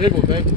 Table, table.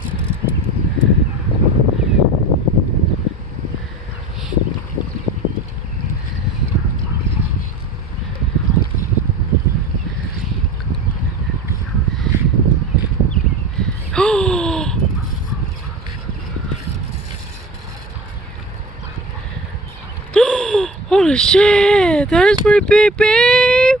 Holy shit, that is pretty big, babe!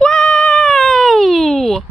Wow!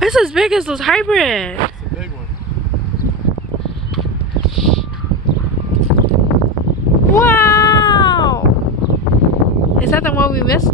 It's as big as those hybrids. It's a big one. Wow! Is that the one we missed?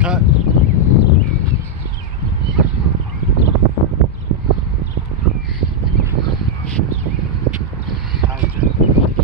Cut.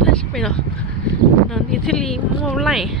Touch me, no. No need to leave more light.